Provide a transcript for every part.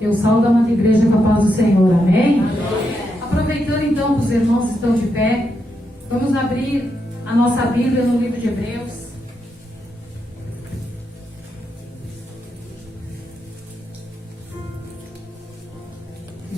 Eu saúdo a amada igreja com a paz do Senhor, amém? Aproveitando então que os irmãos estão de pé, vamos abrir a nossa Bíblia no livro de Hebreus.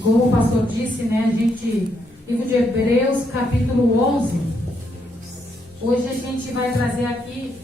Como o pastor disse, né, livro de Hebreus, capítulo 11. Hoje a gente vai trazer aqui,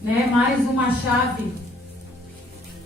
né, mais uma chave,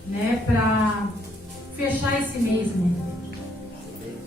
né, para fechar esse mês, né?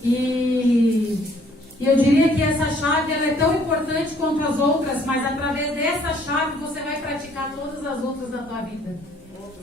E eu diria que essa chave ela é tão importante quanto as outras, mas através dessa chave você vai praticar todas as outras da tua vida.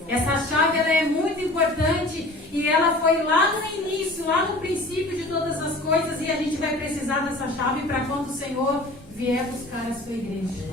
Essa chave ela é muito importante e ela foi lá no início, lá no princípio de todas as coisas, e a gente vai precisar dessa chave para quando o Senhor vier buscar a sua igreja.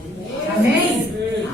Amém? Amém.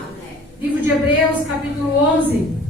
Livro de Hebreus, capítulo 11.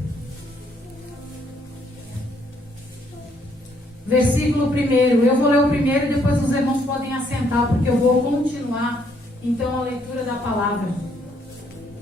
Versículo 1. Eu vou ler o primeiro e depois os irmãos podem assentar, porque eu vou continuar então a leitura da palavra.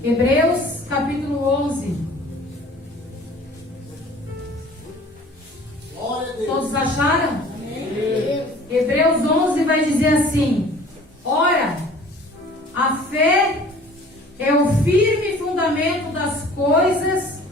Hebreus, capítulo 11. Todos acharam? Amém. Hebreus 11 vai dizer assim: ora, a fé é o firme fundamento das coisas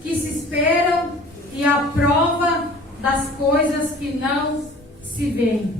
que se esperam e a prova das coisas que não se veem.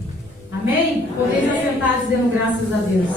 Amém? Podeis assentar dizendo graças a Deus.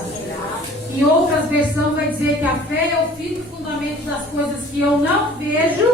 Em outras versões vai dizer que a fé é o firme fundamento das coisas que eu não vejo,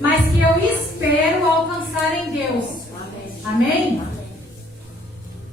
mas que eu espero alcançar em Deus. Amém?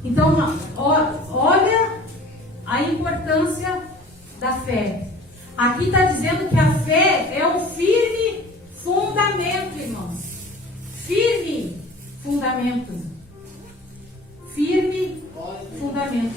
Então, olha a importância da fé. Aqui está dizendo que a fé é um firme fundamento, irmãos. Firme fundamento. Firme fundamento.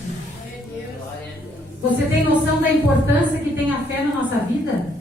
Você tem noção da importância que tem a fé na nossa vida?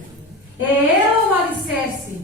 É ela o alicerce.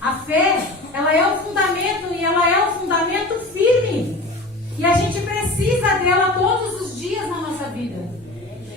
A fé, ela é um fundamento e ela é um fundamento firme. E a gente precisa dela todos os dias na nossa vida.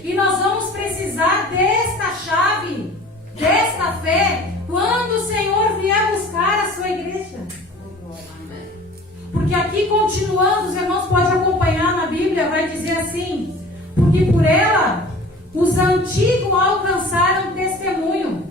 E nós vamos precisar desta chave, desta fé, quando o Senhor vier buscar a sua igreja. Porque aqui, continuando, os irmãos podem acompanhar na Bíblia, vai dizer assim: porque por ela os antigos alcançaram testemunho.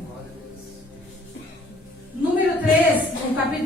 Número 3,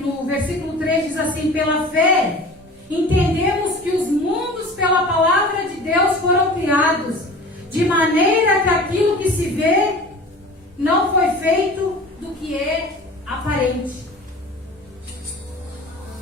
no versículo 3 diz assim: pela fé entendemos que os mundos pela palavra de Deus foram criados, de maneira que aquilo que se vê não foi feito do que é aparente.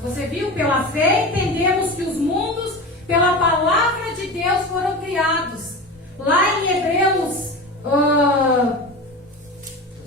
Você viu? Pela fé entendemos que os mundos pela palavra de Deus foram criados. Lá em Hebreus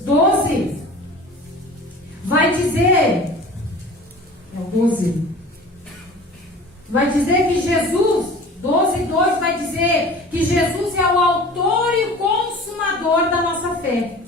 12 vai dizer, 12, vai dizer que Jesus, 12:2 vai dizer que Jesus é o autor e o consumador da nossa fé.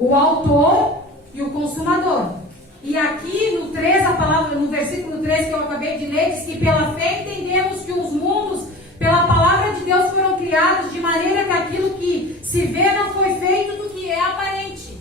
O autor e o consumador. E aqui no 3, a palavra, no versículo 3 que eu acabei de ler, diz que pela fé entendemos que os mundos, pela palavra de Deus, foram criados, de maneira que aquilo que se vê não foi feito do que é aparente.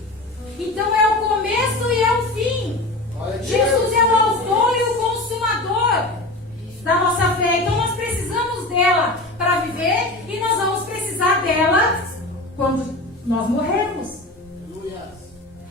Então é o começo e é o fim. Jesus é o autor e o consumador da nossa fé. Então nós precisamos dela para viver e nós vamos precisar dela quando nós morrermos.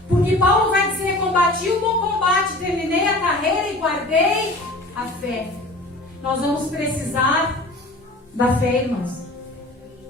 Porque Paulo vai dizer: combati o bom combate, terminei a carreira e guardei a fé. Nós vamos precisar da fé, irmãos.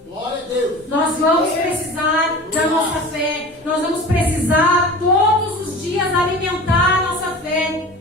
Glória a Deus. Nós vamos precisar da nossa fé. Nós vamos precisar todos os dias alimentar a nossa fé.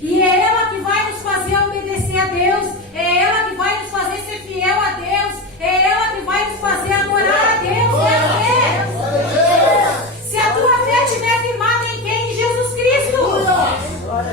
E é ela que vai nos fazer obedecer a Deus. É ela que vai nos fazer ser fiel a Deus. É ela que vai nos fazer adorar a Deus. É a fé. Se a tua fé estiver firmada em quem? Em Jesus Cristo.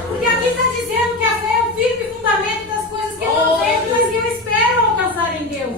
Porque aqui está dizendo que a fé é o firme fundamento das coisas que eu não vejo, mas que eu espero alcançar em Deus.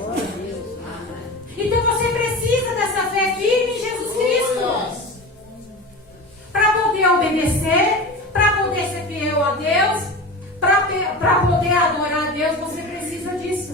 Então você precisa dessa fé firme em Jesus Cristo. Para poder obedecer, para poder ser fiel a Deus, para poder adorar a Deus, você precisa disso.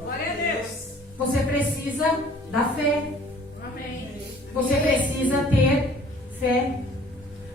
Glória a Deus. Você precisa da fé. Amém. Você precisa ter fé.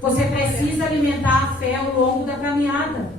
Você precisa alimentar a fé ao longo da caminhada.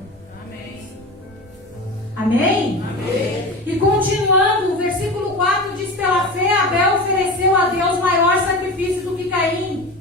Amém? Amém? E continuando, o versículo 4 diz: pela fé Abel ofereceu a Deus maior sacrifício do que Caim,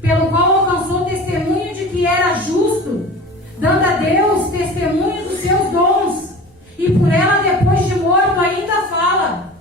pelo qual alcançou testemunho de que era justo, dando a Deus testemunho dos seus dons, e por ela depois de morto ainda fala.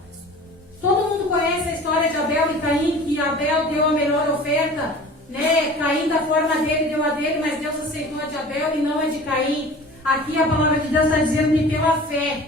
Todo mundo conhece a história de Abel e Caim, que Abel deu a melhor oferta, né? Caim da forma dele deu a dele, mas Deus aceitou a de Abel e não a de Caim. Aqui a palavra de Deus está dizendo que pela fé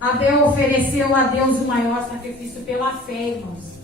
Abel ofereceu a Deus o maior sacrifício, pela fé, irmãos.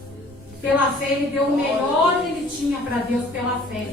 Pela fé ele deu o melhor que ele tinha para Deus, pela fé.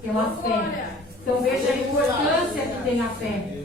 Pela fé. Então veja a importância que tem a fé.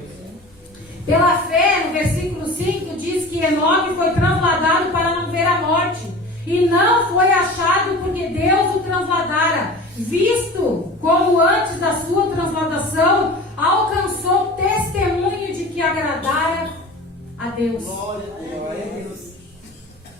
Pela fé, no versículo 5, diz que Enoque foi transladado para não ver a morte, e não foi achado porque Deus o transladara, visto como antes da sua transladação alcançou testemunho de que agradara a Deus. Glória a Deus.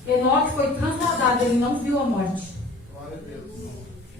Enoque foi transladado, ele não viu a morte. Glória a Deus.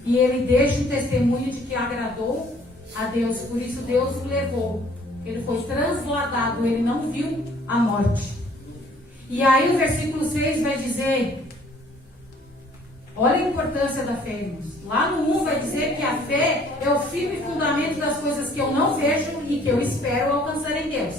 E ele deixa um testemunho de que agradou a Deus, por isso Deus o levou. Ele foi transladado, ele não viu a morte. E aí o versículo 6 vai dizer, olha a importância da fé, irmãos. Lá no 1 vai dizer que a fé é o firme fundamento das coisas que eu não vejo e que eu espero alcançar em Deus.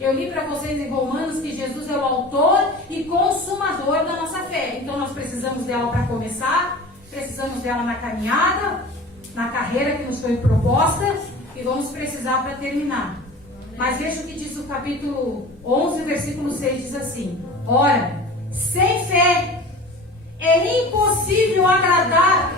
Eu li para vocês em Romanos que Jesus é o autor e consumador da nossa fé. Então nós precisamos dela para começar, precisamos dela na caminhada, na carreira que nos foi proposta, e vamos precisar para terminar. Mas veja o que diz o capítulo 11, versículo 6, diz assim: ora, sem fé é impossível agradar,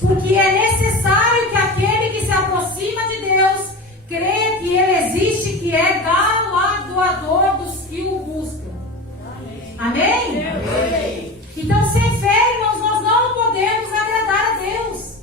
porque é necessário que aquele que se aproxima de Deus crê que Ele existe, que é galardoador dos que o buscam. Amém? Amém? Então, sem fé, irmãos, nós não podemos agradar a Deus.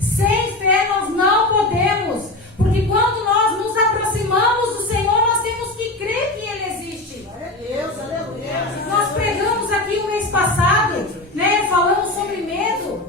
Sem fé nós não podemos, porque quando nós nos aproximamos do Senhor, nós temos que crer que Ele existe. Glória a Deus, aleluia. Nós pregamos aqui o mês passado, né, falamos sobre medo,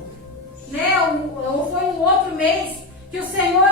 né, ou foi um outro mês, que o Senhor,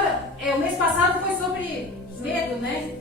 o mês passado foi sobre medo, né?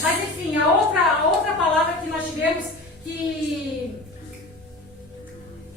Mas enfim, a outra palavra que nós tivemos, que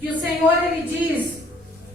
o Senhor, Ele diz,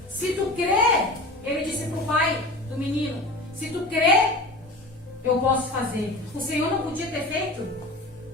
se tu crê, Ele disse para o pai do menino, se tu crê, eu posso fazer. O Senhor não podia ter feito?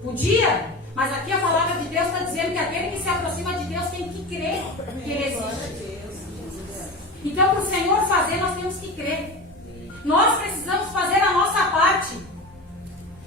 Podia, mas aqui a palavra de Deus está dizendo que aquele que se aproxima de Deus tem que crer que Ele existe. Então, para o Senhor fazer, nós temos que crer. Nós precisamos fazer a nossa parte.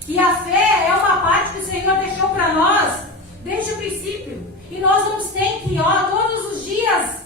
E a fé é uma parte que o Senhor deixou para nós desde o princípio. E nós vamos ter que, todos os dias,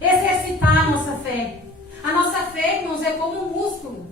exercitar a nossa fé. A nossa fé, irmãos, é como um músculo.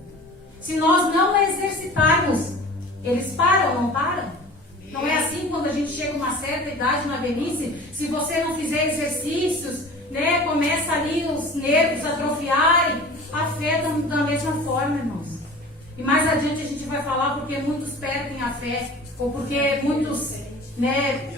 Se nós não exercitarmos, eles param, não param? Não é assim quando a gente chega a uma certa idade na velhice, se você não fizer exercícios, né, começa ali os nervos a atrofiarem, a fé da mesma forma, irmãos. E mais adiante a gente vai falar porque muitos perdem a fé, ou porque muitos, né,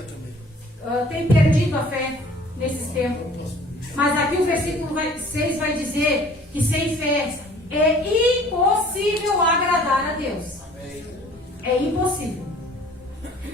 têm perdido a fé nesses tempos. Mas aqui o versículo 6 vai dizer que sem fé é impossível agradar a Deus. É impossível.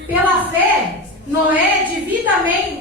Pela fé, Noé,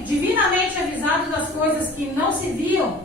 divinamente avisado das coisas que não se viam,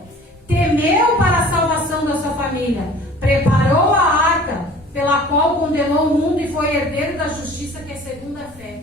temeu para a salvação da sua família, preparou a arca, pela qual condenou o mundo e foi herdeiro da justiça, que é segundo a fé.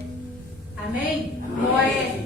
Amém? Noé,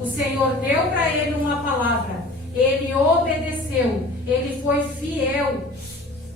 o Senhor deu para ele uma palavra, ele obedeceu, ele foi fiel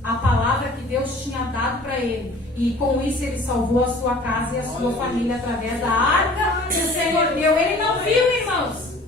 à palavra que Deus tinha dado para ele. E com isso ele salvou a sua casa e a sua família através da arca que o Senhor deu. Ele não viu, irmãos.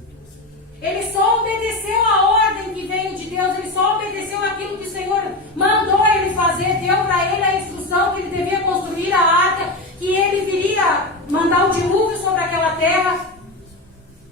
Ele só obedeceu a ordem que veio de Deus. Ele só obedeceu aquilo que o Senhor mandou ele fazer. Deu para ele a instrução que ele devia construir a arca, que ele viria mandar o dilúvio sobre aquela terra.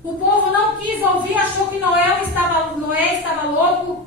O povo não quis ouvir, achou que Noé estava louco.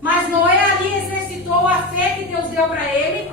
Mas Noé ali exercitou a fé que Deus deu para ele.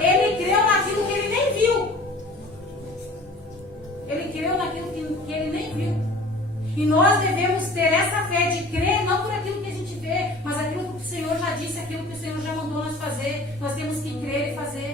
Ele creu naquilo que ele nem viu. Ele creu naquilo que ele nem viu. E nós devemos ter essa fé de crer não por aquilo que a gente vê, mas aquilo que o Senhor já disse, aquilo que o Senhor já mandou nós fazer. Nós temos que crer e fazer.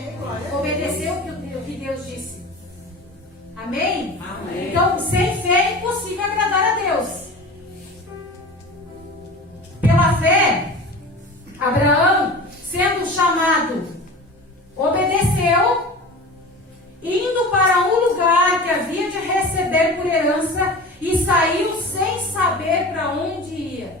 saiu sem saber para onde ia.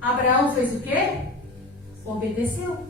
Abraão fez o quê? Obedeceu.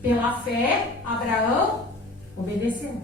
Pela fé, Abraão obedeceu.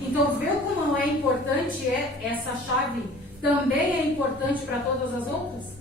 Então, vê como não é importante essa chave? Também é importante para todas as outras?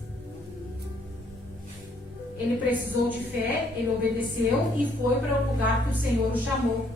Ele precisou de fé, ele obedeceu e foi para o lugar que o Senhor o chamou.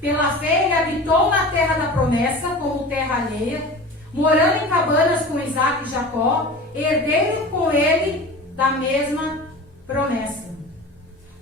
Pela fé, ele habitou na terra da promessa, como terra alheia, morando em cabanas com Isaac e Jacó, herdeiro com ele da mesma promessa.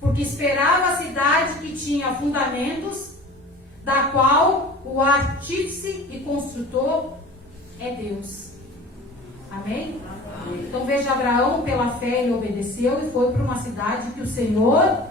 Porque esperava a cidade que tinha fundamentos, da qual o artífice e construtor é Deus. Amém? Amém. Então veja, Abraão, pela fé, ele obedeceu e foi para uma cidade que o Senhor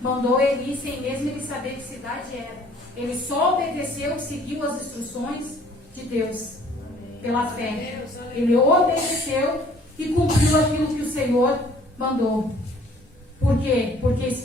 mandou ele ir, sem mesmo ele saber que cidade era. Ele só obedeceu e seguiu as instruções de Deus. Pela fé. Ele obedeceu e cumpriu aquilo que o Senhor mandou. Por quê? Porque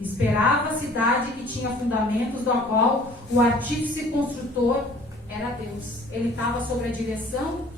esperava a cidade que tinha fundamentos, da qual o artífice construtor era Deus. Ele estava sob a direção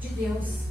de Deus.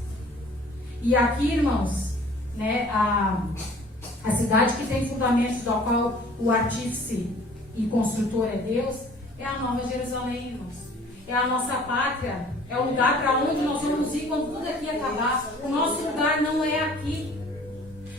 E aqui, irmãos, né, a cidade que tem fundamentos, da qual o artífice e construtor é Deus, é a Nova Jerusalém, irmãos. É a nossa pátria, é o lugar para onde nós vamos ir quando tudo aqui acabar. O nosso lugar não é aqui.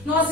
Nós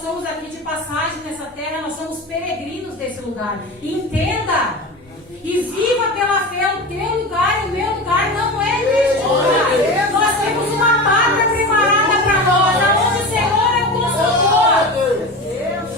somos aqui de passagem nessa terra, nós somos peregrinos desse lugar. Entenda e viva pela fé. O teu lugar e o meu lugar não é neste lugar. Nós temos uma pátria preparada para nós, aonde o Senhor é o construtor.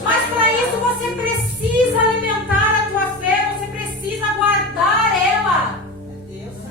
Mas para isso você precisa alimentar a tua fé, você precisa guardar ela.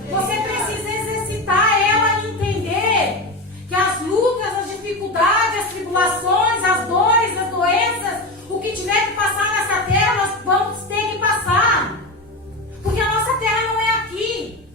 Você precisa exercitar ela e entender que as lutas, as dificuldades, as tribulações, as dores, as doenças, o que tiver que passar nessa terra, nós vamos ter que passar. Porque a nossa terra não é aqui.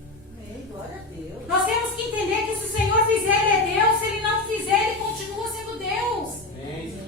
Nós temos que entender que se o Senhor fizer, Ele é Deus. Se Ele não fizer, Ele continua sendo Deus.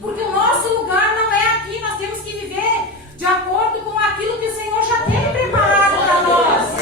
Porque o nosso lugar não é aqui. Nós temos que viver de acordo com aquilo que o Senhor já tem preparado para nós.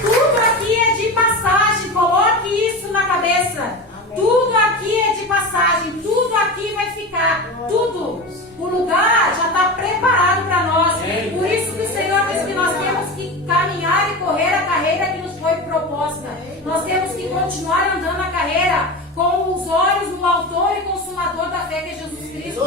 Tudo aqui é de passagem. Coloque isso na cabeça. Tudo aqui é de passagem. Tudo aqui vai ficar. Tudo. O lugar já está preparado para nós. Por isso que o Senhor diz que nós temos que caminhar e correr a carreira que nos foi proposta. Nós temos que continuar andando a carreira com os olhos no autor e consumador da fé, que é Jesus Cristo.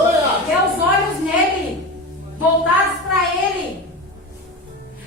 É os olhos nele, voltados para ele.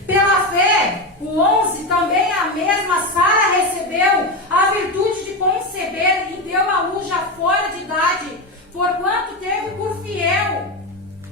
Pela fé, o 11, também a mesma Sara recebeu a virtude de conceber e deu à luz já fora de idade, porquanto teve por fiel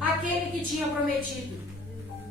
aquele que tinha prometido.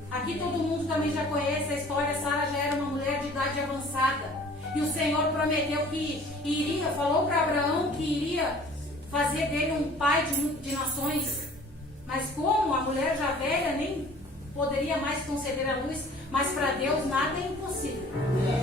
Aqui todo mundo também já conhece a história. Sara já era uma mulher de idade avançada. E o Senhor prometeu que iria, falou para Abraão que iria fazer dele um pai de nações. Mas como a mulher já velha nem poderia mais conceber a luz, mas para Deus nada é impossível.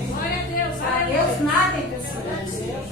Glória a Deus. Para Deus nada é impossível.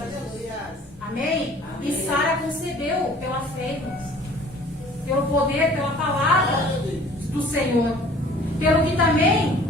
Amém? E Sara concebeu pela fé, irmãos. Pelo poder, pela palavra do Senhor. Pelo que também,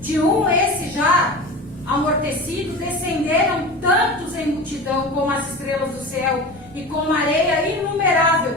de esse já amortecido, descenderam tantos em multidão como as estrelas do céu e como a areia inumerável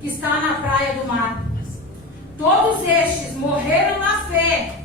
que está na praia do mar. Todos estes morreram na fé,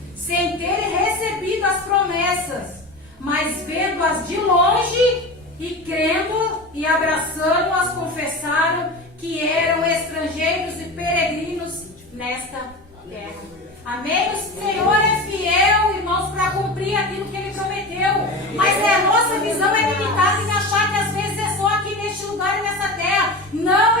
sem terem recebido as promessas, mas vendo-as de longe e crendo e abraçando-as, confessaram que eram estrangeiros e peregrinos nesta terra. Amém? O Senhor é fiel, irmãos, para cumprir aquilo que Ele prometeu. Mas a nossa visão é limitada em achar que às vezes é só aqui neste lugar e nessa terra. Não,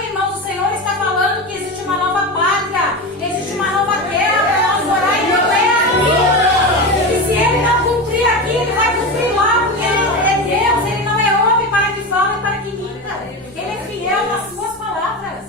irmãos, o Senhor está falando que existe uma nova pátria, existe uma nova terra para nós morar e não é aqui. E se Ele não cumprir aqui, Ele vai cumprir lá, porque Ele é Deus, Ele não é homem para que fale e para que minta. Ele é fiel nas suas palavras.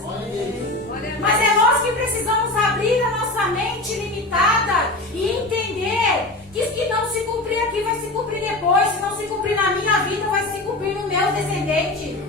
Mas é nós que precisamos abrir a nossa mente limitada e entender que não se cumprir aqui vai se cumprir depois. Se não se cumprir na minha vida, vai se cumprir no meu descendente.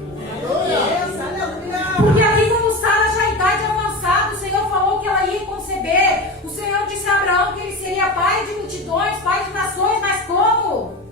Porque ali, como Sara já a idade avançada, o Senhor falou que ela ia conceber. O Senhor disse a Abraão que ele seria pai de multidões, pai de nações, mas como?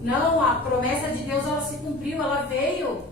Não, a promessa de Deus, ela se cumpriu, ela veio.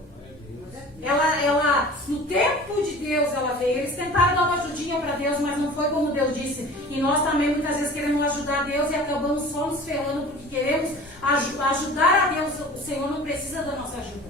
Ela, no tempo de Deus ela veio. Eles tentaram dar uma ajudinha para Deus, mas não foi como Deus disse. E nós também muitas vezes queremos ajudar Deus e acabamos só nos ferrando porque queremos ajudar a Deus. O Senhor não precisa da nossa ajuda.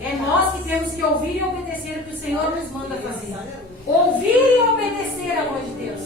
É nós que temos que ouvir e obedecer o que o Senhor nos manda fazer. Ouvir e obedecer a voz de Deus.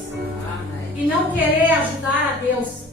E não querer ajudar a Deus.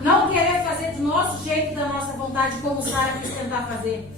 Não querer fazer do nosso jeito, da nossa vontade, como Sara quis tentar fazer.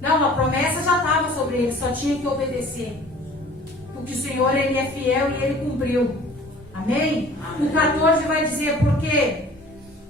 Não, a promessa já estava sobre ele, só tinha que obedecer. Porque o Senhor, ele é fiel e ele cumpriu. Amém? O 14 vai dizer, porque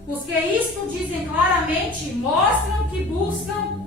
os que isto dizem claramente mostram que buscam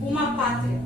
uma pátria.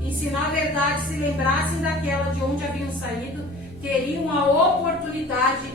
E se na verdade se lembrassem daquela de onde haviam saído, teriam a oportunidade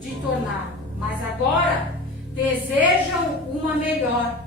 de tornar. Mas agora desejam uma melhor.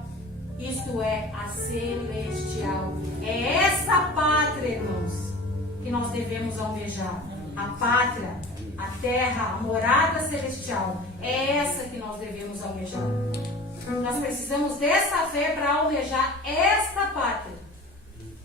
Isto é, a celestial. É essa pátria, irmãos, que nós devemos almejar. A pátria, a terra, a morada celestial. É essa que nós devemos almejar. Nós precisamos dessa fé para almejar esta pátria.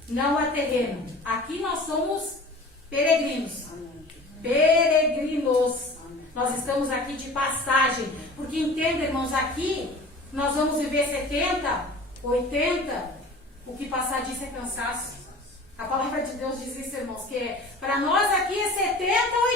Não a terreno. Aqui nós somos peregrinos. Peregrinos. Nós estamos aqui de passagem. Porque entenda, irmãos, aqui nós vamos viver 70, 80, o que passar disso é cansaço. A palavra de Deus diz isso, irmãos, que para nós aqui é 70,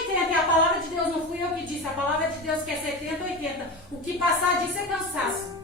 80, e a palavra de Deus não fui eu que disse, a palavra de Deus que é 70, 80, o que passar disso é cansaço.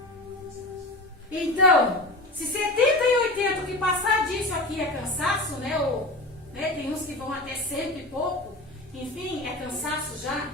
Então, se 70 e 80, o que passar disso aqui é cansaço, né, ou, né, tem uns que vão até 100 e pouco, enfim, é cansaço já.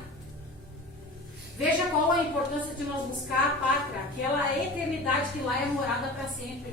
Veja qual a importância de nós buscar a pátria, aquela eternidade que lá é morada para sempre.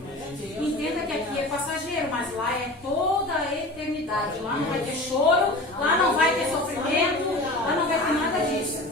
Entenda que aqui é passageiro, mas lá é toda a eternidade. Lá não vai ter choro, lá não vai ter sofrimento, lá não vai ter nada disso.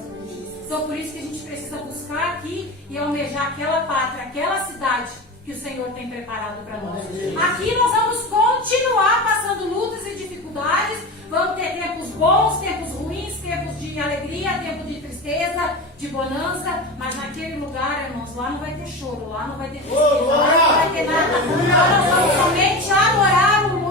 Então por isso que a gente precisa buscar aqui e almejar aquela pátria, aquela cidade que o Senhor tem preparado para nós. Aqui nós vamos continuar passando lutas e dificuldades, vamos ter tempos bons, tempos ruins, tempos de alegria, tempos de tristeza, de bonança, mas naquele lugar, irmãos, lá não vai ter choro, lá não vai ter tristeza, lá não vai ter nada. Lá nós vamos somente adorar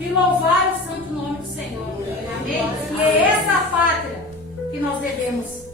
e louvar o santo nome do Senhor. Amém? E é essa pátria que nós devemos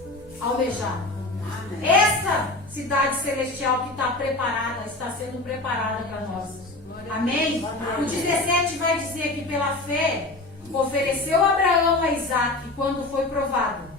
almejar. Essa cidade celestial que está preparada, está sendo preparada para nós. Amém? O 17 vai dizer que pela fé ofereceu Abraão a Isaque quando foi provado.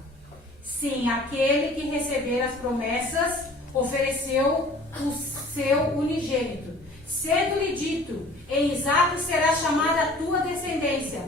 Sim, aquele que receber as promessas ofereceu o seu unigênito, sendo-lhe dito: em Isaque será chamada a tua descendência.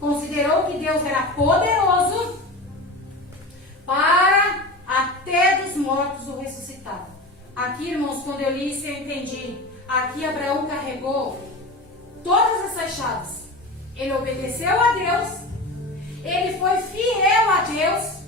Considerou que Deus era poderoso para até dos mortos o ressuscitar. Aqui, irmãos, quando eu li isso eu entendi. Aqui Abraão carregou todas essas chaves. Ele obedeceu a Deus, ele foi fiel a Deus.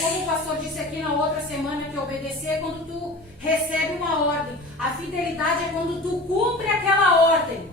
Como o pastor disse aqui na outra semana, que obedecer é quando tu recebe uma ordem. A fidelidade é quando tu cumpre aquela ordem.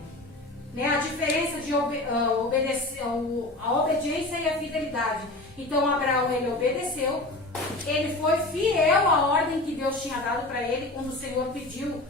Né? A diferença de obedecer, a obediência e a fidelidade. Então Abraão, ele obedeceu, ele foi fiel à ordem que Deus tinha dado para ele quando o Senhor pediu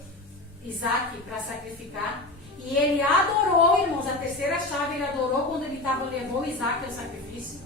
Isaque para sacrificar. E ele adorou, irmãos, a terceira chave, ele adorou quando ele levou Isaque ao sacrifício.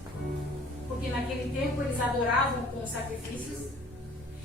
Porque naquele tempo eles adoravam com sacrifícios.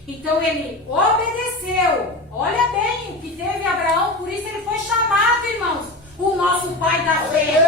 Então ele obedeceu. Olha bem o que teve Abraão, por isso ele foi chamado, irmãos, o nosso pai da fé.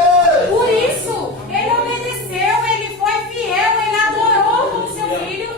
Por isso, ele obedeceu, ele foi fiel, ele adorou como seu filho.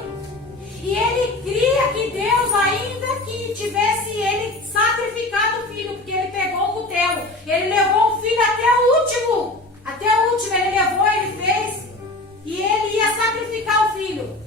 E ele cria que Deus, ainda que tivesse ele sacrificado o filho, porque ele pegou o cutelo, ele levou o filho até o último, ele levou, ele fez, e ele ia sacrificar o filho.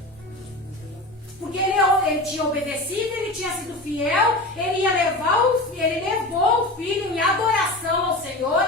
Porque ele tinha obedecido, ele tinha sido fiel, ele levou o filho em adoração ao Senhor,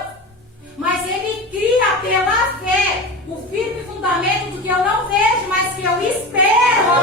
mas ele cria pela fé o firme fundamento do que eu não vejo, mas que eu espero.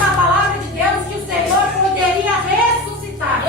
A palavra de Deus que o Senhor poderia ressuscitar.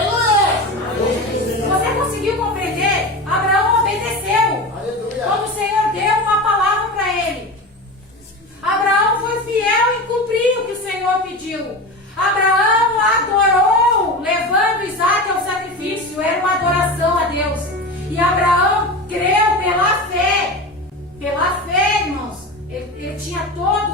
Você conseguiu compreender? Abraão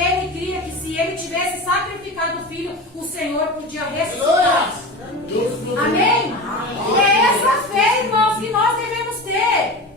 fé ele cria que se ele tivesse sacrificado o filho, o Senhor podia ressuscitar. Amém? É essa fé, irmãos, que nós devemos ter.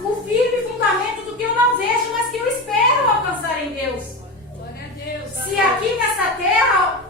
O firme fundamento do que eu não vejo, mas que eu espero alcançar em Deus. Glória a Deus. Se aqui nessa terra,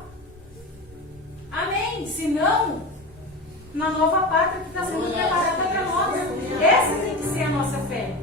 amém. Se não, na nova pátria que está sendo preparada para nós. Essa tem que ser a nossa fé.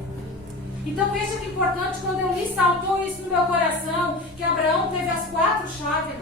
Então veja que importante, quando eu li, saltou isso no meu coração, que Abraão teve as 4 chaves.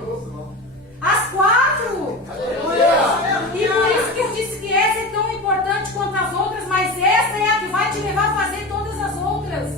As 4! E por isso que eu disse que essa é tão importante quanto as outras, mas essa é a que vai te levar a fazer todas as outras.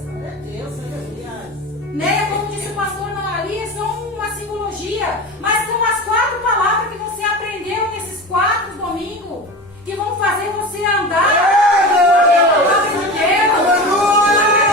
Né? Como disse o pastor ali, é só uma simbologia, mas são as 4 palavras que você aprendeu nesses 4 domingos, que vão fazer você andar na palavra de Deus.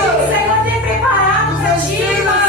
O Senhor tem preparado para ti, irmãos.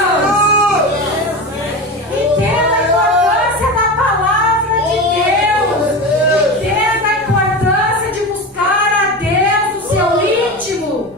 Entenda a importância da palavra de Deus. Entenda a importância de buscar a Deus no seu íntimo.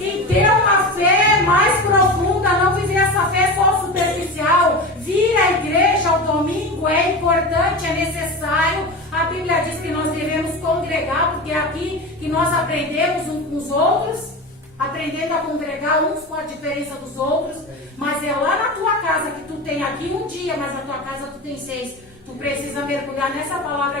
E ter uma fé mais profunda, não viver essa fé só superficial. Vir à igreja ao domingo é importante, é necessário. A Bíblia diz que nós devemos congregar, porque é aqui que nós aprendemos uns com os outros. Aprendendo a congregar uns com a diferença dos outros, mas é lá na tua casa que tu tem aqui um dia, mas na tua casa tu tem 6. Tu precisa mergulhar nessa palavra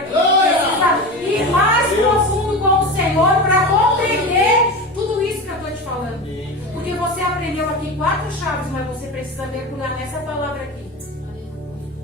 aqui. Tu precisa ir mais profundo com o Senhor para compreender tudo isso que eu estou te falando. Porque você aprendeu aqui 4 chaves, mas você precisa mergulhar nessa palavra aqui.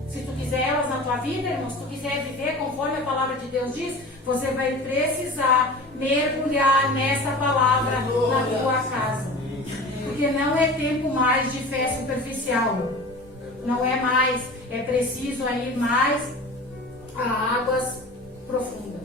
Se tu quiser elas na tua vida, irmão, se tu quiser viver conforme a palavra de Deus diz, você vai precisar mergulhar nessa palavra na tua casa. Porque não é tempo mais de fé superficial. Não é mais. É preciso ir mais a águas profundas.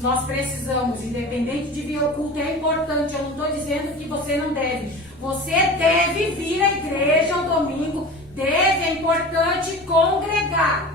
Nós precisamos, independente de vir ao culto, é importante. Eu não estou dizendo que você não deve. Você deve vir à igreja ao domingo. É importante congregar.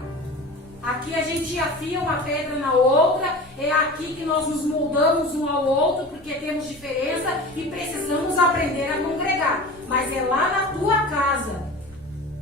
Aqui a gente afia uma pedra na outra. É aqui que nós nos moldamos um ao outro, porque temos diferença e precisamos aprender a congregar. Mas é lá na tua casa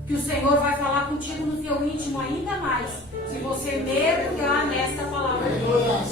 que o Senhor vai falar contigo no teu íntimo ainda mais. Se você mergulhar nesta palavra de Deus.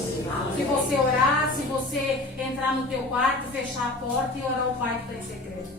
Se você orar, se você entrar no teu quarto, fechar a porta e orar ao Pai que está em segredo.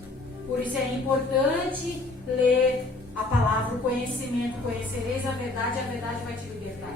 Por isso é importante ler a palavra, o conhecimento. Conhecereis a verdade vai te libertar.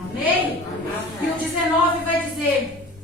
Amém? E o 19 vai dizer: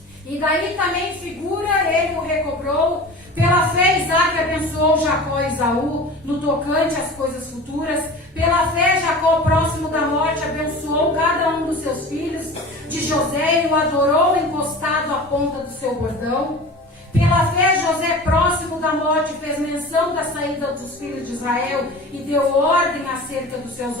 e daí também figura, ele o recobrou. Pela fé Isaac abençoou Jacó e Esaú no tocante às coisas futuras. Pela fé Jacó, próximo da morte, abençoou cada um dos seus filhos. De José e o adorou encostado à ponta do seu bordão. Pela fé José, próximo da morte, fez menção da saída dos filhos de Israel e deu ordem acerca dos seus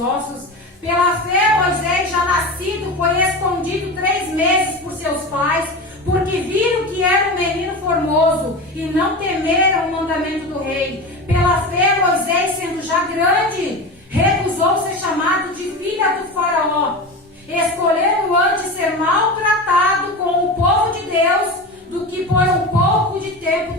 ossos. Pela fé Moisés, já nascido, foi escondido 3 meses por seus pais, porque viram que era um menino formoso e não temeram o mandamento do rei. Pela fé Moisés, sendo já grande, recusou ser chamado de filha do faraó. Escolheram antes ser maltratado com o povo de Deus do que por um pouco de tempo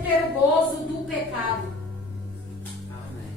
ter o gozo do pecado.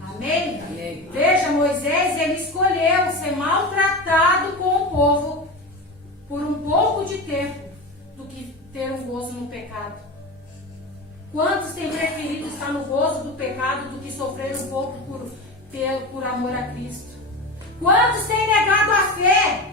Amém? Amém? Veja, Moisés, ele escolheu ser maltratado com o povo por um pouco de tempo do que ter um gozo no pecado. Quantos têm preferido estar no gozo do pecado do que sofrer um pouco por amor a Cristo? Quantos têm negado a fé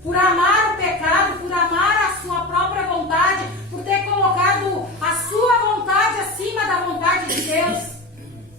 por amar o pecado, por amar a sua própria vontade, por ter colocado a sua vontade acima da vontade de Deus?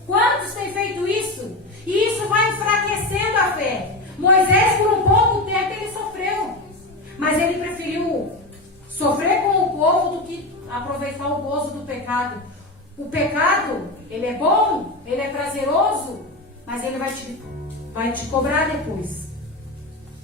Quantos têm feito isso? E isso vai enfraquecendo a fé. Moisés, por um pouco tempo, ele sofreu, mas ele preferiu sofrer com o povo do que aproveitar o gozo do pecado. O pecado, ele é bom, ele é prazeroso, mas ele vai te cobrar depois.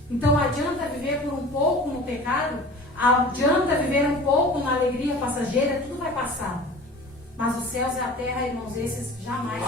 Então adianta viver por um pouco no pecado, adianta viver um pouco na alegria passageira, tudo vai passar. Mas os céus e a terra, irmãos, esses jamais.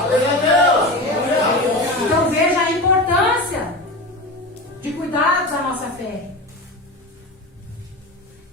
Então veja a importância de cuidar da nossa fé.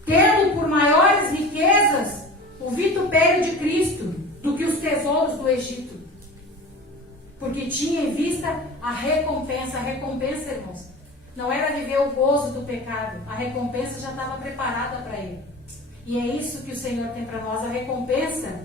Tendo por maiores riquezas o vitupério de Cristo do que os tesouros do Egito. porque tinha em vista a recompensa. A recompensa, irmãos, não era viver o gozo do pecado, a recompensa já estava preparada para ele. E é isso que o Senhor tem para nós, a recompensa,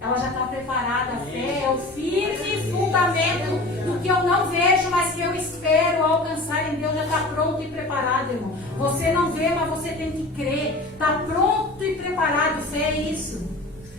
ela já está preparada. A fé é o firme fundamento do que eu não vejo, mas que eu espero alcançar em Deus. Já está pronto e preparado, irmão. Você não vê, mas você tem que crer. Está pronto e preparado. Fé é isso.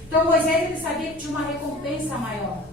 Então Moisés, ele sabia que tinha uma recompensa maior.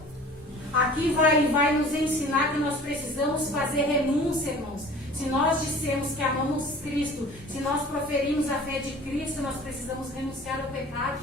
Aqui vai nos ensinar que nós precisamos fazer renúncia, irmãos. Se nós dissemos que amamos Cristo, se nós proferimos a fé de Cristo, nós precisamos renunciar ao pecado.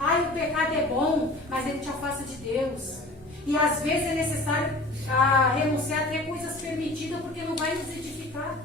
Ai, o pecado é bom, mas ele te afasta de Deus. E às vezes é necessário renunciar até coisas permitidas, porque não vai nos edificar.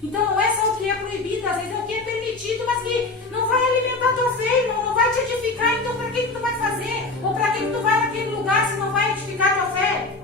Então não é só o que é proibido, às vezes é o que é permitido, mas que não vai alimentar tua fé, irmão, não vai te edificar. Então para que tu vai fazer? Ou para que tu vai naquele lugar se não vai edificar tua fé?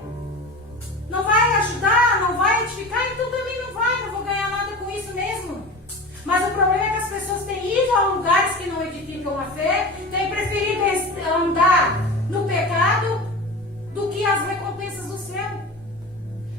Não vai ajudar, não vai edificar, então também não vai, não vou ganhar nada com isso mesmo. Mas o problema é que as pessoas têm ido a lugares que não edificam a fé, têm preferido andar no pecado do que as recompensas do céu.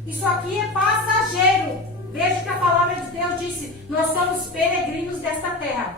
Isso aqui é passageiro. Veja que a palavra de Deus disse: nós somos peregrinos desta terra.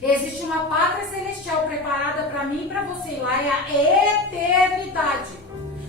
Existe uma pátria celestial preparada para mim e para você. Lá é a eternidade.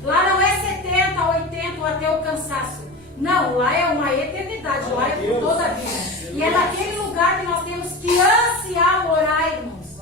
Lá não é 70, 80 ou até o cansaço. Não, lá é uma eternidade. Lá é por toda a vida. E é naquele lugar que nós temos que ansiar morar, irmãos.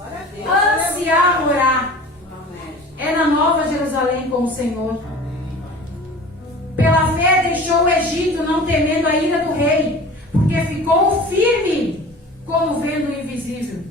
Ansiar morar. É na Nova Jerusalém com o Senhor. Pela fé deixou o Egito, não temendo a ira do rei, porque ficou firme, como vendo o invisível.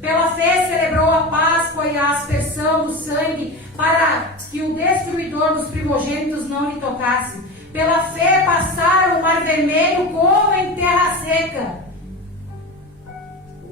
Pela fé celebrou a Páscoa e a aspersão do sangue, para que o destruidor dos primogênitos não lhe tocasse. Pela fé passaram o mar vermelho como em terra seca.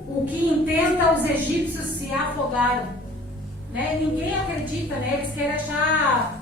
O que intenta os egípcios se afogaram. Né? Ninguém acredita, né? Eles querem achar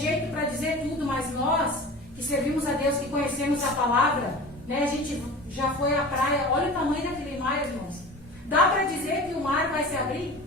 jeito para dizer tudo, mas nós que servimos a Deus, que conhecemos a palavra, né? A gente já foi à praia. Olha o tamanho daquele mar, irmãos. Dá para dizer que o mar vai se abrir?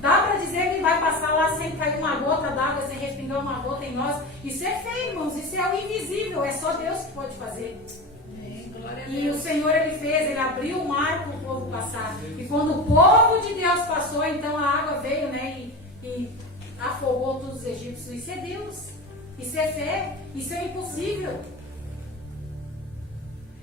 Dá para dizer que vai passar lá sem cair uma gota d'água, sem respingar uma gota em nós? Isso é fé, irmãos. Isso é o invisível. É só Deus que pode fazer. E o Senhor, ele fez, ele abriu o mar para o povo passar. E quando o povo de Deus passou, então a água veio, né? E afogou todos os egípcios. Isso é Deus. Isso é fé. Isso é impossível.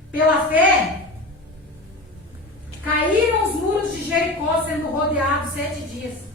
Pela fé, caíram os muros de Jericó, sendo rodeados 7 dias.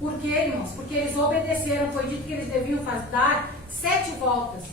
Por quê, irmãos? Porque eles obedeceram. Foi dito que eles deviam dar 7 voltas.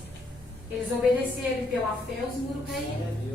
Eles obedeceram e pela fé os muros caíram.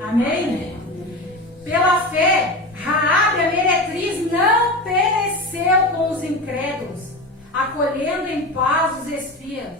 Amém? Pela fé, Raabe, a meretriz, não pereceu com os incrédulos, acolhendo em paz os espias.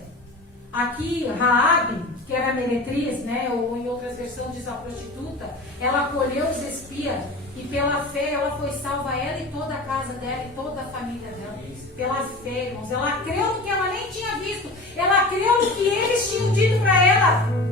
Aqui, Raabe, que era a meretriz, né, ou em outras versões diz a prostituta, ela acolheu os espias e pela fé ela foi salva, ela e toda a casa dela e toda a família dela. Pela fé, irmãos, ela creu no que ela nem tinha visto, ela creu no que eles tinham dito para ela.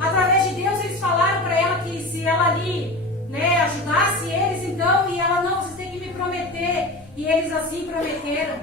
Através de Deus eles falaram para ela que se ela ali, né, ajudasse eles, então, e ela, não, vocês têm que me prometer, e eles assim prometeram.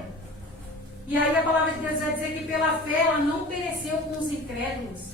E aí a palavra de Deus vai dizer que pela fé ela não pereceu com os incrédulos.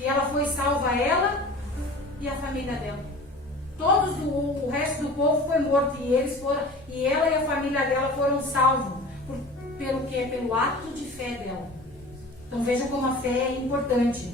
E ela foi salva, ela e a família dela. Todos o resto do povo foi morto e eles foram, e ela e a família dela foram salvos. Pelo quê? Pelo ato de fé dela. Então veja como a fé é importante.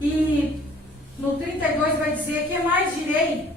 E no 32 vai dizer: que mais direi?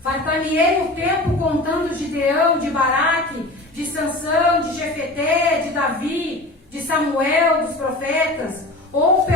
Fartar-me-ei o tempo contando de Gideão, de Baraque, de Sansão, de Jefeté, de Davi, de Samuel, dos profetas, ou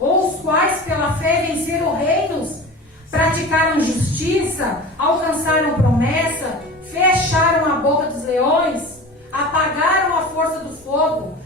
os quais pela fé venceram reinos, praticaram justiça, alcançaram promessa, fecharam a boca dos leões, apagaram a força do fogo,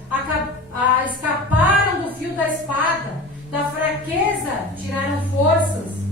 escaparam do fio da espada, da fraqueza tiraram forças,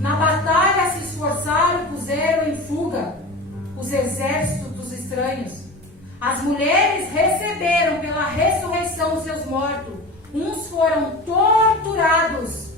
na batalha se esforçaram e puseram em fuga os exércitos dos estranhos. As mulheres receberam pela ressurreição os seus mortos, uns foram torturados,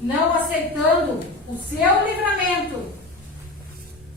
não aceitando o seu livramento,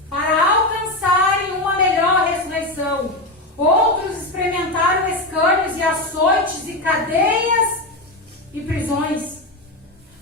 para prisões,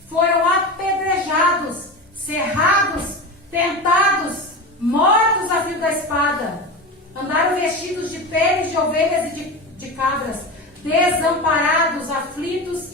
foram apedrejados, cerrados, tentados, mortos a fio da espada. Andaram vestidos de peles de ovelhas e de cabras, desamparados, aflitos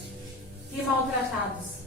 e maltratados.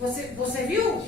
Você viu?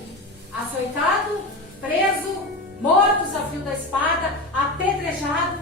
Açoitado, preso, mortos a fio da espada, apedrejado.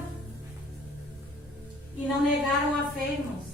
E não negaram a fé, irmãos.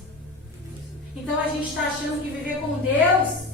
Então a gente está achando que viver com Deus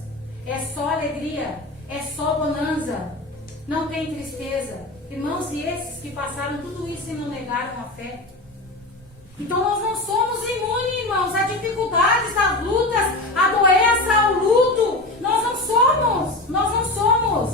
é só alegria, é só bonança, não tem tristeza. Irmãos, e esses que passaram tudo isso e não negaram a fé? Então nós não somos imunes, irmãos, a dificuldades, às lutas, à doença, ao luto. Nós não somos.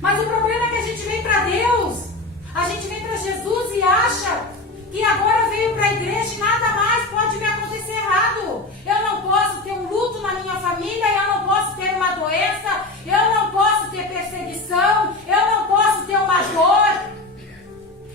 Mas o problema é que a gente vem para Deus, a gente vem para Jesus e acha que agora veio para a igreja e nada mais pode me acontecer errado. Eu não posso ter um luto na minha família, eu não posso ter uma doença, eu não posso ter perseguição, eu não posso ter uma dor,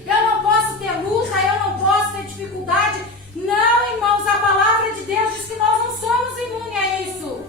eu não posso ter luta, eu não posso ter dificuldade. Não, irmãos, a palavra de Deus diz que nós não somos imunes a isso.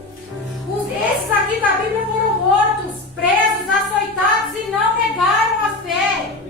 Esses aqui da Bíblia foram mortos, presos, açoitados e não negaram a fé.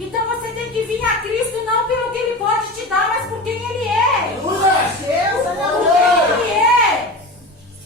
Então você tem que vir a Cristo não pelo que Ele pode te dar, mas por quem Ele é. Por quem Ele é.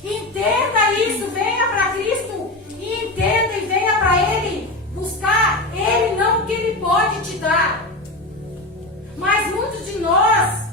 Entenda isso, venha para Cristo e entenda e venha para Ele buscar Ele, não o que Ele pode te dar. Mas muitos de nós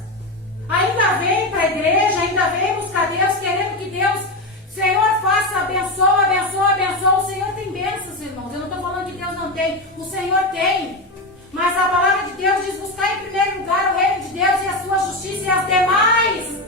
ainda vem para a igreja, ainda vem buscar Deus, querendo que Deus, Senhor, faça, abençoa, abençoa, abençoa. O Senhor tem bênçãos, irmãos. Eu não estou falando que Deus não tem, o Senhor tem. Mas a palavra de Deus diz: buscar em primeiro lugar o reino de Deus e a sua justiça, e as demais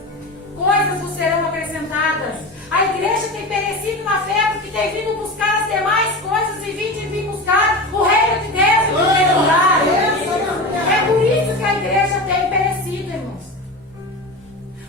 coisas vos serão acrescentadas. A igreja tem perecido na fé porque tem vindo buscar as demais coisas e vir buscar o reino de Deus em primeiro lugar. É por isso que a igreja tem perecido, irmãos.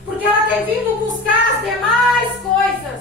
Porque ela tem vindo buscar as demais coisas.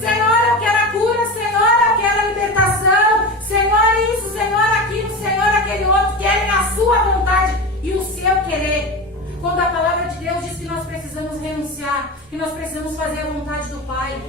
Senhor, eu quero a cura, Senhor, eu quero a libertação, Senhor isso, Senhor aquilo, Senhor aquele outro, querem a sua vontade e o seu querer. Quando a palavra de Deus diz que nós precisamos renunciar, que nós precisamos fazer a vontade do Pai.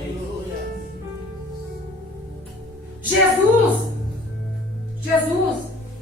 Jesus,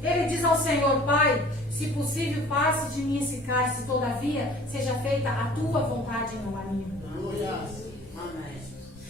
Ele diz ao Senhor: Pai, se possível, passe de mim esse cálice, todavia, seja feita a tua vontade e não a minha.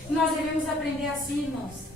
Nós devemos aprender assim, irmãos.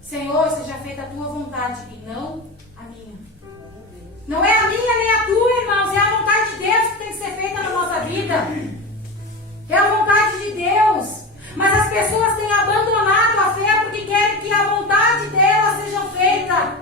Senhor, seja feita a tua vontade e não a minha. Não é a minha nem a tua, irmãos. É a vontade de Deus que tem que ser feita na nossa vida. É a vontade de Deus. Mas as pessoas têm abandonado a fé porque querem que a vontade delas seja feita.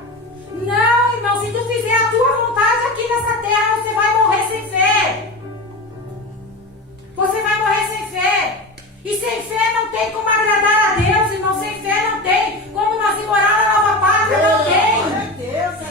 Não, irmão. Se tu fizer a tua vontade aqui nessa terra, você vai morrer sem fé. Você vai morrer sem fé. E sem fé não tem como agradar a Deus, irmão. Sem fé não tem como nós ir morar na nova pátria. Não tem.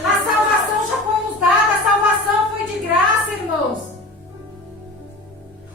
A salvação já foi nos dada. A salvação foi de graça, irmãos.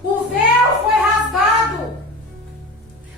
O véu foi rasgado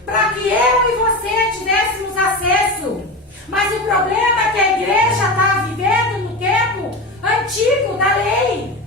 para que eu e você tivéssemos acesso. Mas o problema é que a igreja está vivendo no tempo antigo da lei,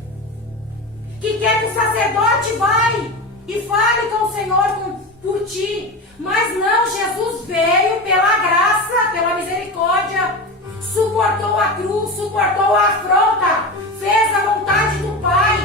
que quer que o sacerdote vai e fale com o Senhor por ti. Mas não, Jesus veio pela graça, pela misericórdia, suportou a cruz, suportou a afronta, fez a vontade do Pai,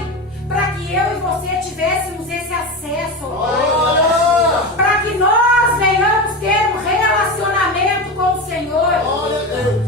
para que eu e você tivéssemos esse acesso, para que nós venhamos ter um relacionamento com o Senhor.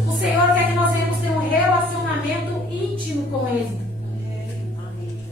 O Senhor quer que nós venhamos ter um relacionamento íntimo com Ele,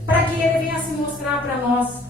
para que Ele venha se mostrar para nós.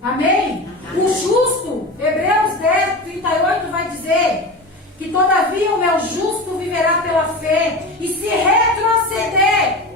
Amém? O justo, Hebreus 10:38 vai dizer que todavia o meu justo viverá pela fé, e se retroceder,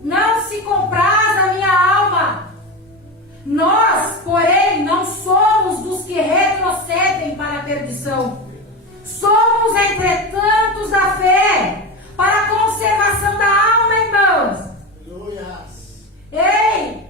não se compraz a minha alma. Nós, porém, não somos dos que retrocedem para a perdição. Somos, entretanto, da fé para a conservação da alma, irmãos. Ei!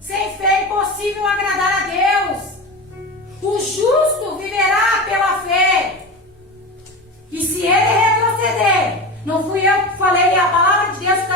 Sem fé é impossível agradar a Deus. O justo viverá pela fé. E se ele retroceder, não fui eu que falei, a palavra de Deus está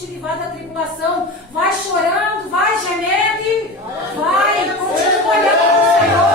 te livrar da tribulação. Vai chorando, vai gemendo e vai, continua olhando para o Senhor.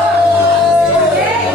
Amém?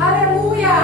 Aleluia!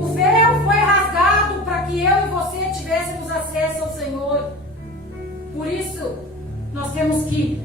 O véu foi rasgado para que eu e você tivéssemos acesso ao Senhor. Por isso, nós temos que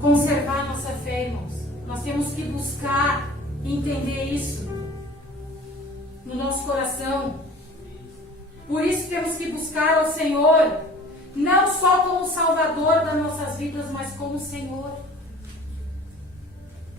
conservar nossa fé, irmãos. Nós temos que buscar entender isso no nosso coração. Por isso temos que buscar ao Senhor, não só como Salvador das nossas vidas, mas como Senhor.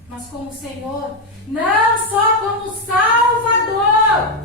Mas como Senhor. Não só como Salvador,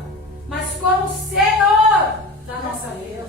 mas como Senhor da nossa vida.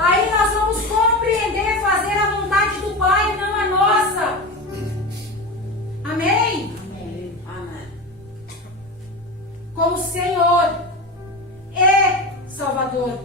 Aí nós vamos compreender, fazer a vontade do Pai, não a nossa. Amém? Amém. Como Senhor e Salvador.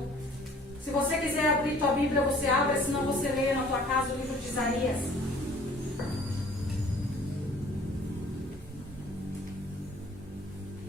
Se você quiser abrir tua Bíblia, você abre, senão você leia na tua casa o livro de Isaías.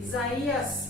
Isaías.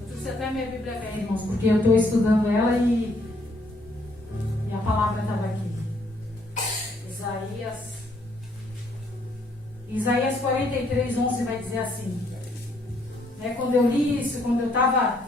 Eu trouxe até a minha Bíblia velha, irmãos, porque eu estou estudando ela e a palavra estava aqui. Isaías 43, 11 vai dizer assim. Quando eu li isso, quando eu estava,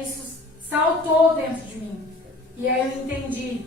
isso saltou dentro de mim. E aí eu entendi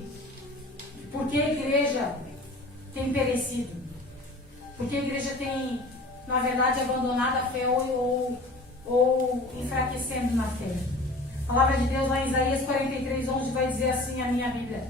por que a igreja tem perecido. Porque a igreja tem, na verdade, abandonado a fé ou enfraquecendo na fé. A palavra de Deus lá em Isaías 43, 11 vai dizer assim, a minha Bíblia.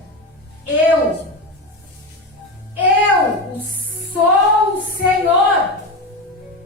Eu sou o Senhor,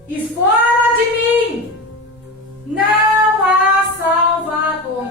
e fora de mim não há Salvador.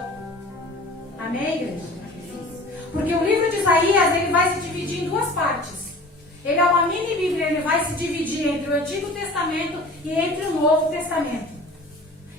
Amém, igreja? Porque o livro de Isaías, ele vai se dividir em duas partes. Ele é uma mini Bíblia, ele vai se dividir entre o Antigo Testamento e entre o Novo Testamento.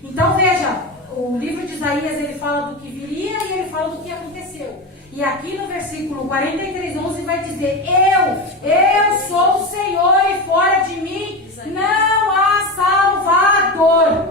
Então veja, o livro de Isaías, ele fala do que viria e ele fala do que aconteceu. E aqui no versículo 43, 11 vai dizer, eu sou o Senhor e fora de mim não há Salvador.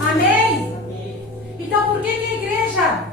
Amém? Então por que a igreja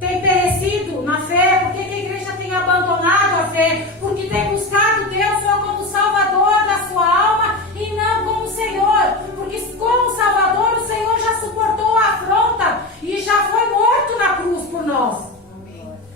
tem perecido na fé? Por que a igreja tem abandonado a fé? Porque tem buscado Deus só como Salvador da sua alma e não como Senhor. Porque como Salvador o Senhor já suportou a afronta e já foi morto na cruz por nós.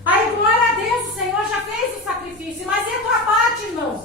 Aí glória a Deus, o Senhor já fez o sacrifício. Mas e a tua parte, irmãos?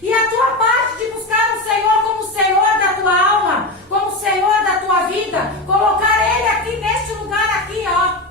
E a tua parte de buscar o Senhor como Senhor da tua alma, como Senhor da tua vida, colocar Ele aqui neste lugar aqui, ó,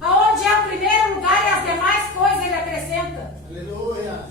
aonde é o primeiro lugar e as demais coisas Ele acrescenta. Aleluia.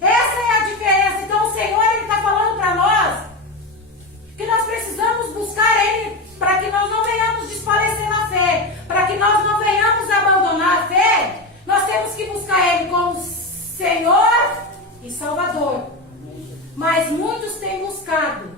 Essa é a diferença. Então o Senhor, Ele está falando para nós que nós precisamos buscar Ele para que nós não venhamos desfalecer na fé, para que nós não venhamos abandonar a fé. Nós temos que buscar Ele como Senhor e Salvador. Mas muitos têm buscado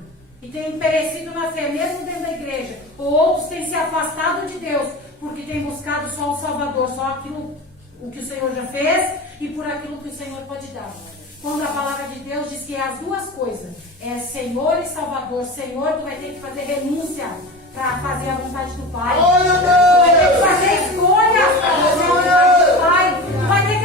e têm perecido na fé, mesmo dentro da igreja. Ou outros têm se afastado de Deus, porque têm buscado só o Salvador, só aquilo o que o Senhor já fez e por aquilo que o Senhor pode dar. Quando a palavra de Deus diz que é as duas coisas, é Senhor e Salvador. Senhor, tu vai ter que fazer renúncia para fazer a vontade do Pai. Tu vai ter que fazer escolhas para fazer a vontade do Pai. Tu vai ter que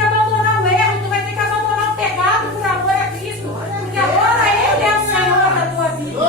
abandonar o erro, tu vai ter que abandonar o pecado por amor a Cristo, porque agora Ele é o Senhor da tua vida.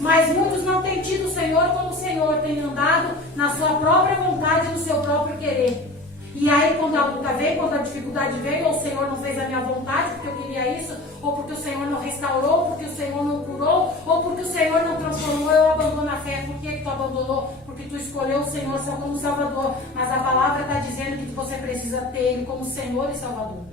Mas muitos não têm tido o Senhor como Senhor, têm andado na sua própria vontade e no seu próprio querer. E aí quando a luta vem, quando a dificuldade vem, ou o Senhor não fez a minha vontade porque eu queria isso, ou porque o Senhor não restaurou, porque o Senhor não curou, ou porque o Senhor não transformou, eu abandono a fé. Por que tu abandonou? Porque tu escolheu o Senhor só como Salvador. Mas a palavra está dizendo que você precisa ter Ele como Senhor e Salvador.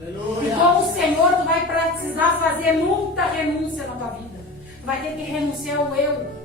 Aleluia. E como Senhor, tu vai precisar fazer muita renúncia na tua vida. Tu vai ter que renunciar ao eu,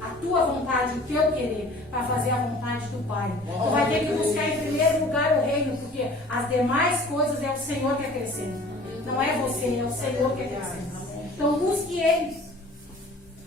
a tua vontade, o teu querer, para fazer a vontade do Pai. Tu vai ter que buscar em primeiro lugar o reino, porque as demais coisas é o Senhor que acrescenta. Não é você, é o Senhor que acrescenta. Então busque Ele.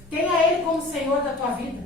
Tenha Ele como Senhor da tua vida.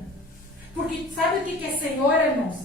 Porque sabe o que é Senhor, irmãos?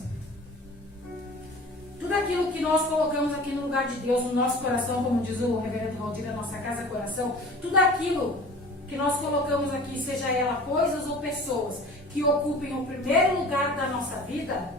Tudo aquilo que nós colocamos aqui no lugar de Deus, no nosso coração, como diz o reverendo Valdir, a nossa casa coração, tudo aquilo que nós colocamos aqui, seja ela coisas ou pessoas, que ocupem o primeiro lugar da nossa vida,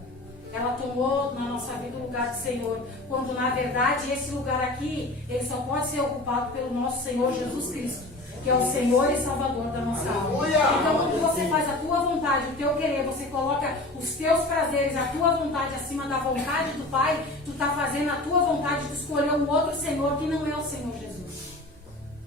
ela tomou na nossa vida o lugar de Senhor, quando na verdade esse lugar aqui, ele só pode ser ocupado pelo nosso Senhor Jesus Cristo, que é o Senhor e Salvador da nossa alma. Então quando você faz a tua vontade, o teu querer, você coloca os teus prazeres, a tua vontade acima da vontade do Pai, tu está fazendo a tua vontade de escolher um outro Senhor que não é o Senhor Jesus.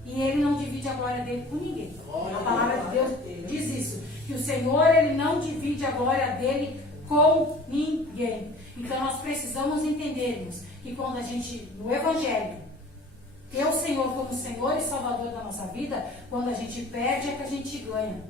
E ele não divide a glória dele com ninguém. A palavra de Deus diz isso, que o Senhor, ele não divide a glória dele com ninguém. Então nós precisamos entendermos que quando a gente, no Evangelho, ter o Senhor como Senhor e Salvador da nossa vida, quando a gente perde é que a gente ganha.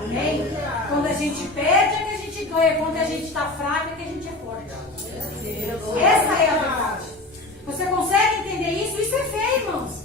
Amém? Quando a gente perde é que a gente ganha. Quando a gente está fraco é que a gente é forte. Essa é a verdade. Você consegue entender isso? Isso é fé, irmãos.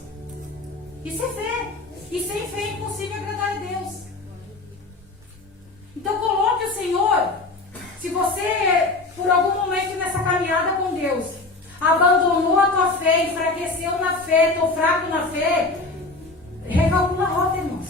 Isso é fé. E sem fé é impossível agradar a Deus. Então coloque o Senhor. Se você, por algum momento nessa caminhada com Deus, abandonou a tua fé, enfraqueceu na fé, estou fraco na fé, recalcula a rota, irmãos.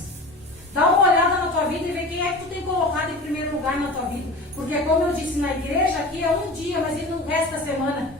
Dá uma olhada na tua vida e vê quem é que tu tem colocado em primeiro lugar na tua vida. Porque como eu disse na igreja, aqui é um dia, mas e no resto da semana?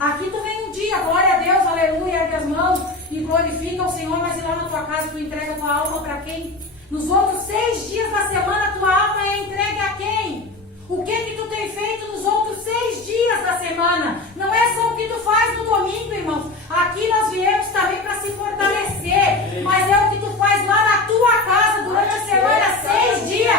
Aqui tu vem um dia, glória a Deus, aleluia, ergue as mãos e glorifica o Senhor, mas e lá na tua casa tu entrega a tua alma para quem? Nos outros 6 dias da semana tua alma é entregue a quem? O que tu tem feito nos outros 6 dias da semana? Não é só o que tu faz no domingo, irmãos. Aqui nós viemos também para se fortalecer, mas é o que tu faz lá na tua casa durante a semana, 6 dias,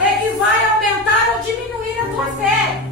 é que vai aumentar ou diminuir a tua fé.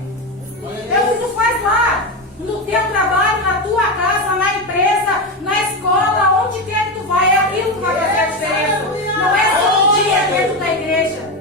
É o que tu faz lá, no teu trabalho, na tua casa, na empresa, na escola, onde quer que tu vai, é aquilo que vai fazer a diferença. Não é só um dia dentro da igreja.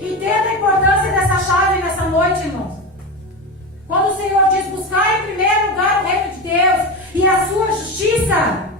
Entenda a importância dessa chave nessa noite, irmãos. Quando o Senhor diz buscar em primeiro lugar o reino de Deus e a sua justiça,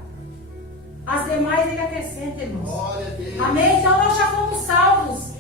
as demais ele acrescenta, irmãos. Amém? Então nós já fomos salvos.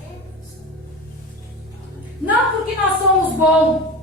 Não porque nós somos bons.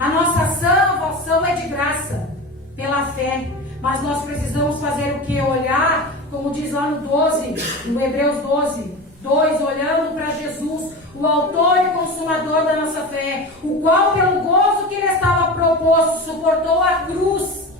A nossa salvação é de graça, pela fé. Mas nós precisamos fazer o que? Olhar, como diz lá no 12, no Hebreus 12, 2, olhando para Jesus, o autor e consumador da nossa fé, o qual pelo gozo que lhe estava proposto, suportou a cruz,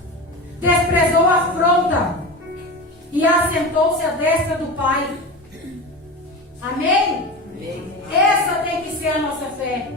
desprezou a afronta e assentou-se à destra do Pai. Amém? Amém. Essa tem que ser a nossa fé.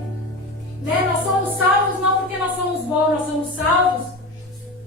Né? Nós somos salvos não porque nós somos bons, nós somos salvos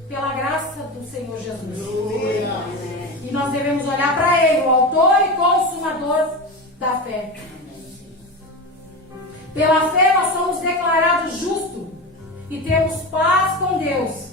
pela graça do Senhor Jesus. E nós devemos olhar para Ele, o autor e consumador da fé. Pela fé nós somos declarados justos e temos paz com Deus,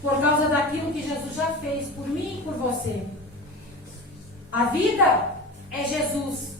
por causa daquilo que Jesus já fez por mim e por você. A vida é Jesus.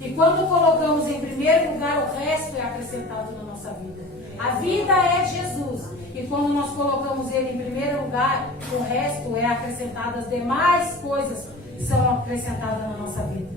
E quando colocamos em primeiro lugar, o resto é acrescentado na nossa vida. A vida é Jesus. E quando nós colocamos Ele em primeiro lugar, o resto é acrescentado. As demais coisas são acrescentadas na nossa vida.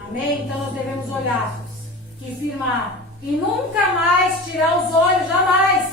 Amém? Então nós devemos olhar e firmar. E nunca mais tirar os olhos, jamais,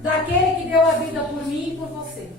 daquele que deu a vida por mim e por você.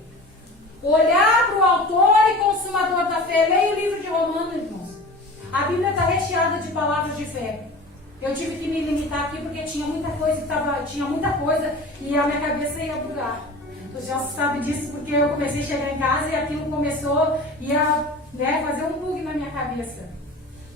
Olhar para o autor e consumador da fé. Leia o livro de Romanos, irmãos. A Bíblia está recheada de palavras de fé. Eu tive que me limitar aqui porque tinha muita coisa e a minha cabeça ia bugar. Você já sabe disso porque eu comecei a chegar em casa e aquilo começou a fazer um bug na minha cabeça.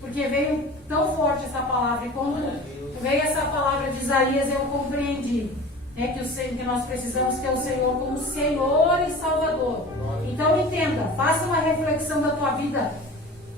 Porque veio tão forte essa palavra. E quando veio essa palavra de Isaías, eu compreendi que nós precisamos ter o Senhor como Senhor e Salvador. Então entenda, faça uma reflexão da tua vida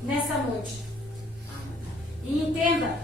nessa noite. E entenda,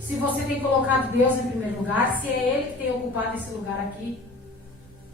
se você tem colocado Deus em primeiro lugar, se é Ele que tem ocupado esse lugar aqui.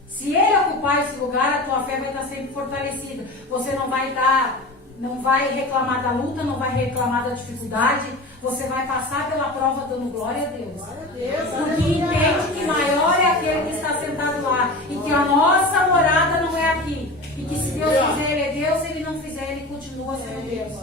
Se Ele ocupar esse lugar, a tua fé vai estar sempre fortalecida. Você não vai reclamar da luta, não vai reclamar da dificuldade. Você vai passar pela prova dando glória a Deus. Porque entende que maior é aquele que está sentado lá. E que a nossa morada não é aqui. E que se Deus fizer, Ele é Deus. Se Ele não fizer, Ele continua sendo Deus.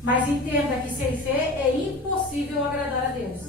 Mas entenda que sem fé é impossível agradar a Deus.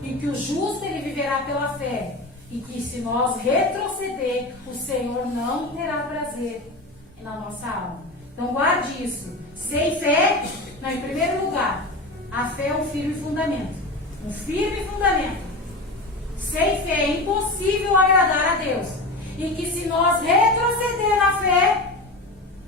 E que o justo ele viverá pela fé. E que se nós retroceder, o Senhor não terá prazer na nossa alma. Então guarde isso. Sem fé, não, em primeiro lugar, a fé é um firme fundamento. Um firme fundamento. Sem fé é impossível agradar a Deus. E que se nós retroceder na fé,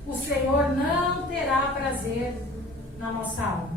o Senhor não terá prazer na nossa alma.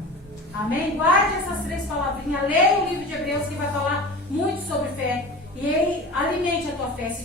Amém? Guarde essas 3 palavrinhas. Leia o livro de Hebreus que vai falar muito sobre fé. E ele alimente a tua fé. Se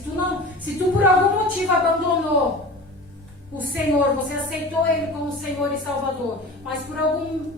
tu por algum motivo abandonou o Senhor, você aceitou Ele como Senhor e Salvador, mas por algum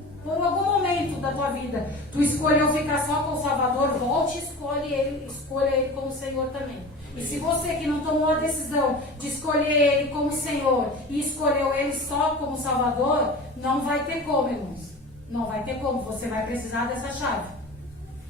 momento da tua vida, tu escolheu ficar só com o Salvador, volte e escolha Ele como Senhor também. E se você que não tomou a decisão de escolher Ele como Senhor e escolheu Ele só como Salvador, não vai ter como, irmãos. Não vai ter como, você vai precisar dessa chave.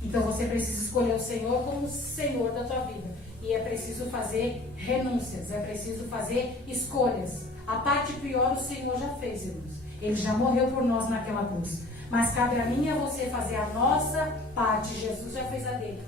Então você precisa escolher o Senhor como Senhor da tua vida. E é preciso fazer renúncias, é preciso fazer escolhas. A parte pior o Senhor já fez, irmãos. Ele já morreu por nós naquela cruz. Mas cabe a mim e a você fazer a nossa parte. Jesus já fez a dele.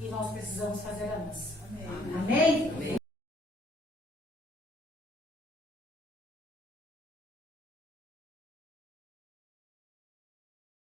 E nós precisamos fazer a nossa. Amém? Amém?